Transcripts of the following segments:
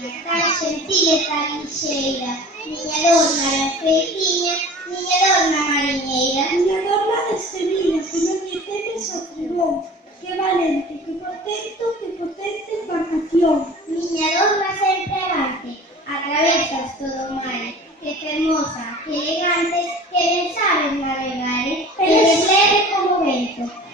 tan gentile, tan ligeira, miña dona era feiquiña, miña dona mariñeira. Miña dona destemida, que non lle teme sotribón, que valente, que potente embarcación. Miña dona sempre avante, atravesas todo o mar, que fermosa, que elegante, que ben sabes navegar, eres leve como vento,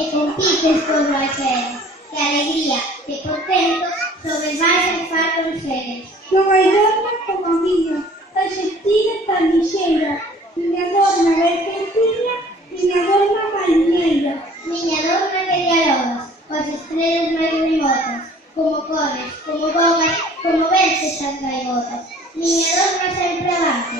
e compites todo o axero, que alegría, que portento, sobre vais a far consegues. Non hai dona como a miña, tan xentile, tan lixeira, miña dona é feiquiña, miña dona mariñeira. Miña dona que dialogas, coas estrelas máis remotas, como corres, como vogas, como vences as gaivotas. Miña dona sempre avante,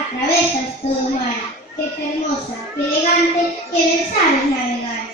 atravesas todo o mar, que fermosa, que elegante, que ben sabes navegar.